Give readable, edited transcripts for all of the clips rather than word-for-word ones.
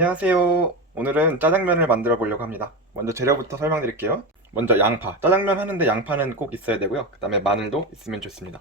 안녕하세요. 오늘은 짜장면을 만들어 보려고 합니다. 먼저 재료부터 설명드릴게요. 먼저 양파. 짜장면 하는데 양파는 꼭 있어야 되고요. 그 다음에 마늘도 있으면 좋습니다.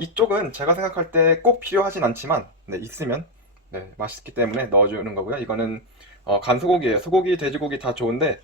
이쪽은 제가 생각할 때 꼭 필요하진 않지만, 네, 있으면, 네, 맛있기 때문에 넣어주는 거고요. 이거는, 간 소고기예요. 소고기, 돼지고기 다 좋은데,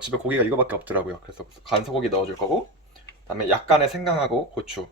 집에 고기가 이거밖에 없더라고요. 그래서 간 소고기 넣어줄 거고, 그 다음에 약간의 생강하고 고추,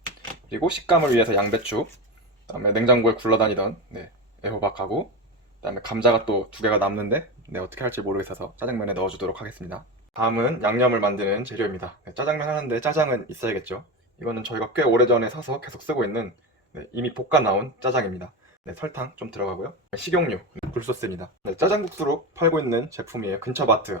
그리고 식감을 위해서 양배추, 그 다음에 냉장고에 굴러다니던, 네, 애호박하고, 그다음에 감자가 또 두 개가 남는데 네, 어떻게 할지 모르겠어서 짜장면에 넣어주도록 하겠습니다. 다음은 양념을 만드는 재료입니다. 네, 짜장면 하는데 짜장은 있어야겠죠. 이거는 저희가 꽤 오래전에 사서 계속 쓰고 있는 네, 이미 볶아 나온 짜장입니다. 네, 설탕 좀 들어가고요. 식용유, 굴소스입니다. 네, 짜장국수로 팔고 있는 제품이에요. 근처 마트,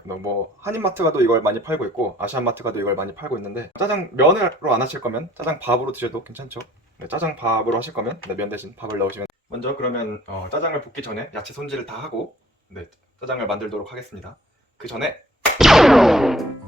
뭐 한인마트 가도 이걸 많이 팔고 있고 아시안마트 가도 이걸 많이 팔고 있는데 짜장면으로 안 하실 거면 짜장밥으로 드셔도 괜찮죠. 네, 짜장밥으로 하실 거면 네, 면 대신 밥을 넣으시면 먼저 그러면 짜장을 볶기 전에 야채 손질을 다 하고 네, 짜장을 만들도록 하겠습니다. 그 전에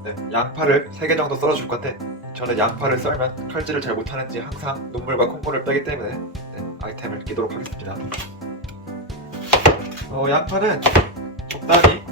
네, 양파를 3개 정도 썰어줄 건데 저는 양파를 썰면 칼질을 잘 못하는지 항상 눈물과 콧물을 빼기 때문에 네, 아이템을 끼도록 하겠습니다. 양파는 적당히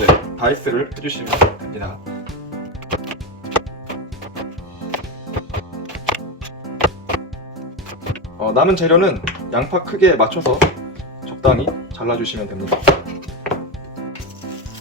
네, 다이스를 해주시면 됩니다. 남은 재료는 양파 크기에 맞춰서 적당히 잘라주시면 됩니다.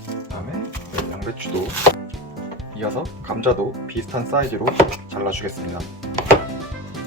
그 다음에 양배추도 이어서 감자도 비슷한 사이즈로 잘라주겠습니다.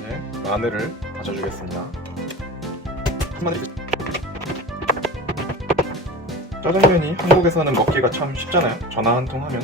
네, 마늘을 다져주겠습니다. 짜장면이 한국에서는 먹기가 참 쉽잖아요. 전화 한 통 하면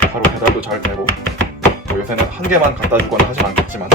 바로 배달도 잘 되고 뭐 요새는 한 개만 갖다 주거나 하진 않겠지만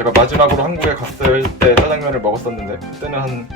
제가 마지막으로 한국에 갔을 때 짜장면을 먹었었는데 그때는 한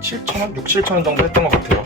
7,000원? 6, 7,000원 정도 했던 것 같아요.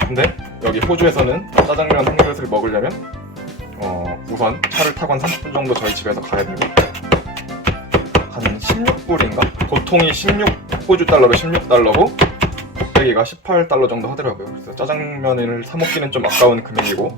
근데 여기 호주에서는 짜장면 한 그릇을 먹으려면 우선 차를 타고 한 30분 정도 저희 집에서 가야 되고 한 16불인가? 보통이 16 호주 달러로 16달러고 곱빼기가 18달러 정도 하더라고요. 그래서 짜장면을 사 먹기는 좀 아까운 금액이고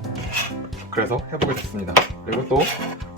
그래서 해보게 됐습니다. 그리고 또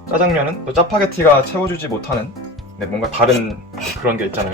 짜장면은 또 짜파게티가 채워주지 못하는 네, 뭔가 다른 그런 게 있잖아요.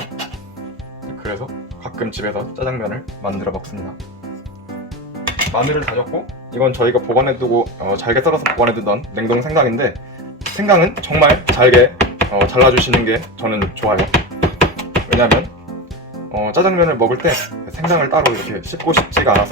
그래서 가끔 집에서 짜장면을 만들어 먹습니다. 마늘을 다졌고 이건 저희가 보관해두고 잘게 썰어서 보관해두던 냉동 생강인데 생강은 정말 잘게 잘라주시는 게 저는 좋아요. 왜냐하면 짜장면을 먹을 때 생강을 따로 이렇게 씹고 싶지가 않아서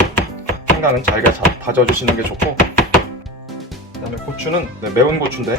생강은 잘게 다져주시는 게 좋고 그 다음에 고추는 네, 매운 고추인데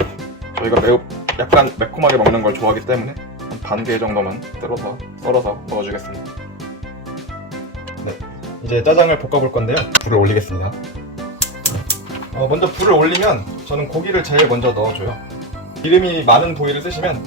저희가 약간 매콤하게 먹는 걸 좋아하기 때문에 한 반 개 정도만 썰어서 넣어주겠습니다. 네, 이제 짜장을 볶아볼 건데요. 불을 올리겠습니다. 먼저 불을 올리면 저는 고기를 제일 먼저 넣어줘요. 기름이 많은 부위를 쓰시면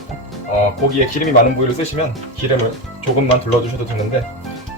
고기에 기름이 많은 부위를 쓰시면 기름을 조금만 둘러주셔도 되는데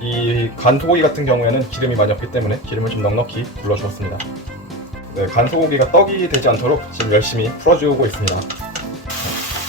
이 간소고기 같은 경우에는 기름이 많이 없기 때문에 기름을 좀 넉넉히 둘러주었습니다. 네, 간소고기가 떡이 되지 않도록 지금 열심히 풀어주고 있습니다.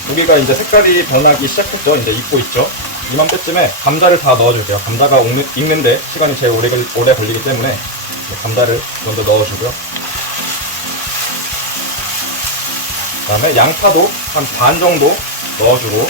고기가 이제 색깔이 변하기 시작했죠. 이제 익고 있죠. 이맘때쯤에 감자를 다 넣어줄게요. 감자가 익는데 시간이 제일 오래 걸리기 때문에 감자를 먼저 넣어주고요. 그 다음에 양파도 한 반 정도 넣어주고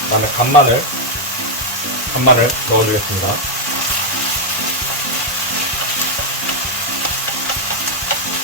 그 다음에 간마늘 넣어주겠습니다.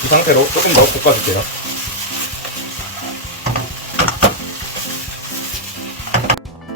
이 상태로 조금 더 볶아줄게요.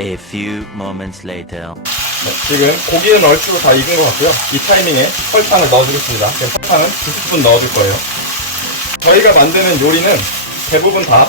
A few moments later. 네, 지금 고기는 얼추 다 익은 것 같고요. 이 타이밍에 설탕을 넣어주겠습니다. 설탕은 2스푼 넣어줄 거예요. 저희가 만드는 요리는 대부분 다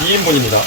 2인분입니다.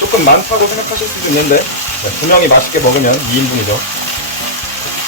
조금 많다고 생각하실 수도 있는데 네, 분명히 맛있게 먹으면 2인분이죠.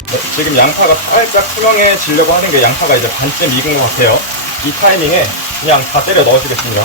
네, 지금 양파가 살짝 투명해지려고 하는 게 양파가 이제 반쯤 익은 것 같아요. 이 타이밍에 그냥 다 때려 넣어주겠습니다.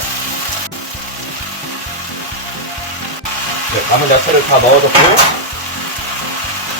네, 남은 야채를 다 넣어줬고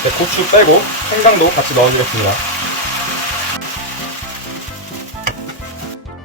네, 고추 빼고 생강도 같이 넣어주겠습니다.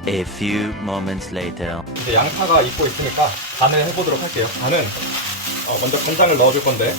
A few moments later. 이제 양파가 익고 있으니까 간을 해보도록 할게요. 간은 먼저 간장을 넣어줄 건데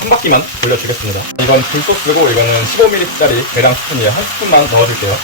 한 바퀴만 돌려주겠습니다. 이건 굴소스고 이거는 15ml짜리 계량 스푼이에요. 한 스푼만 넣어줄게요.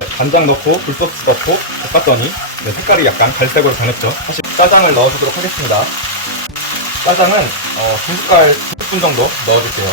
네, 간장 넣고 굴소스 넣고 볶았더니 네, 색깔이 약간 갈색으로 변했죠. 다시 짜장을 넣어주도록 하겠습니다. 짜장은 2숟갈 10분 정도 넣어줄게요.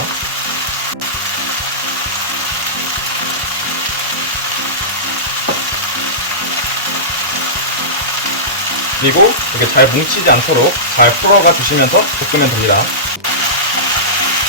그리고 이게 잘 뭉치지 않도록 잘 풀어가 주시면서 볶으면 됩니다.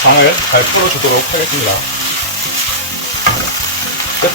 장을 잘 풀어주도록 하겠습니다.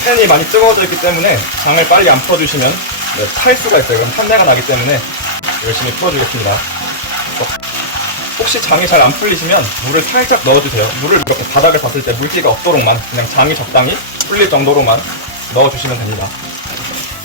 팬이 많이 뜨거워져 있기 때문에 장을 빨리 안 풀어주시면 탈 수가 있어요. 그럼 탄내가 나기 때문에 열심히 풀어주겠습니다. 혹시 장이 잘 안 풀리시면 물을 살짝 넣어주세요. 물을 이렇게 바닥에 봤을 때 물기가 없도록만, 그냥 장이 적당히 풀릴 정도로만 넣어주시면 됩니다.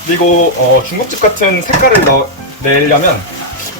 그리고 중국집 같은 색깔을 내려면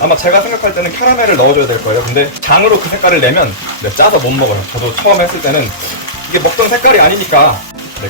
아마 제가 생각할 때는 캐러멜을 넣어줘야 될 거예요. 근데 장으로 그 색깔을 내면 짜서 못 먹어요. 저도 처음 했을 때는 이게 먹던 색깔이 아니니까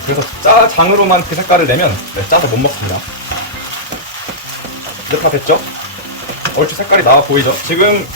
그래서 장으로만 그 색깔을 내면 짜서 못 먹습니다. 이제 다 됐죠? 얼추 색깔이 나와 보이죠? 지금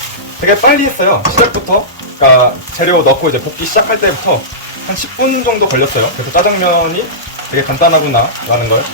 되게 빨리 했어요. 시작부터. 그러니까 재료 넣고 이제 볶기 시작할 때부터 한 10분 정도 걸렸어요. 그래서 짜장면이 되게 간단하구나 라는 걸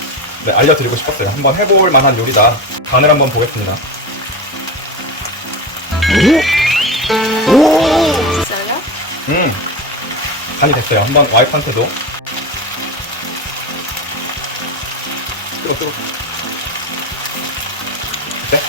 알려드리고 싶었어요. 한번 해볼 만한 요리다. 간을 한번 보겠습니다. 됐어요? 간이 됐어요. 한번 와이프한테도. 뜨거. 네?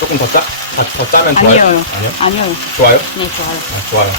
조금 더 더 짜면 좋아요? 아니요. 아니요? 아니요. 좋아요? 네, 좋아요. 아, 좋아요.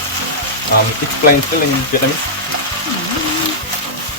Explain still in Vietnamese.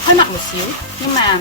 Hơi mặn một xíu nhưng mà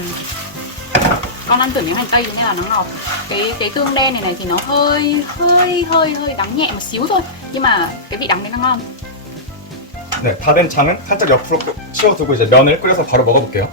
con ăn tưởng miếng hành tây nên là nó ngọt. Cái tương đen này thì nó hơi đắng nhẹ một xíu thôi, nhưng mà cái vị đắng đấy nó ngon. 네, 다 된 장은 살짝 옆으로 치워두고 이제 면을 끓여서 바로 먹어볼게요.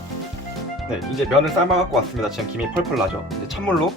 네, 이제 면을 삶아갖고 왔습니다. 지금 김이 펄펄 나죠. 이제 찬물로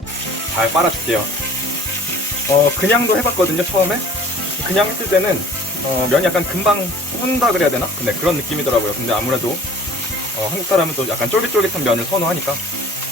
잘 빨아줄게요. 그냥도 해봤거든요, 처음에. 그냥 했을 때는 면이 약간 금방 훈다 그래야 되나? 근데 그런 느낌이더라고요. 근데 아무래도 한국 사람은 또 약간 쫄깃쫄깃한 면을 선호하니까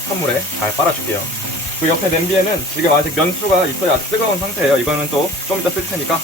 찬물에 잘 빨아줄게요. 그 옆에 냄비에는 지금 아직 면수가 있어야 아직 뜨거운 상태예요. 이거는 또 좀 이따 쓸 테니까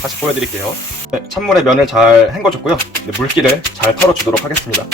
다시 보여드릴게요. 네, 찬물에 면을 잘 헹궈줬고요. 물기를 잘 털어주도록 하겠습니다.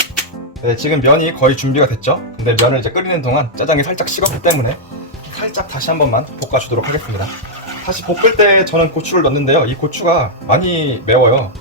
네, 지금 면이 거의 준비가 됐죠? 근데 면을 이제 끓이는 동안 짜장이 살짝 식었기 때문에 살짝 다시 한 번만 볶아주도록 하겠습니다. 다시 볶을 때 저는 고추를 넣는데요. 이 고추가 많이 매워요.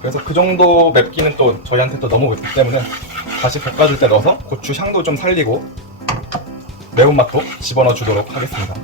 그래서 그 정도 맵기는 또 저희한테 또 너무 맵기 때문에 다시 볶아줄 때 넣어서 고추 향도 좀 살리고 매운맛도 집어넣어 주도록 하겠습니다.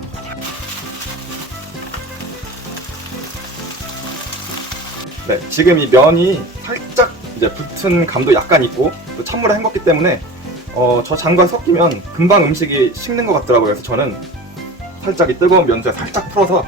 네, 지금 이 면이 살짝 이제 붙은 감도 약간 있고 또 찬물에 헹궜기 때문에 저 장과 섞이면 금방 음식이 식는 것 같더라고요. 그래서 저는 살짝 이 뜨거운 면수에 살짝 풀어서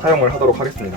사용을 하도록 하겠습니다.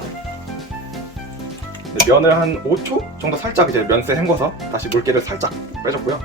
네, 면을 한 5초 정도 살짝 이제 면수에 헹궈서 다시 물기를 살짝 빼줬고요.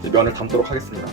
이제 면을 담도록 하겠습니다.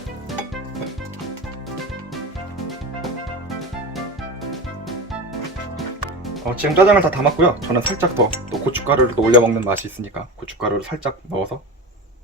지금 짜장을 다 담았고요. 저는 살짝 더 또 고춧가루를 또 올려 먹는 맛이 있으니까 고춧가루를 살짝 넣어서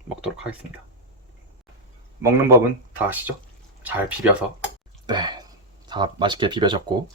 먹도록 하겠습니다. 먹는 법은 다 아시죠? 잘 비벼서. 네, 다 맛있게 비벼졌고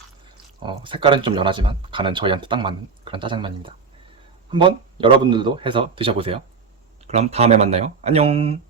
색깔은 좀 연하지만 간은 저희한테 딱 맞는 그런 짜장면입니다. 한번 여러분들도 해서 드셔보세요. 그럼 다음에 만나요. 안녕.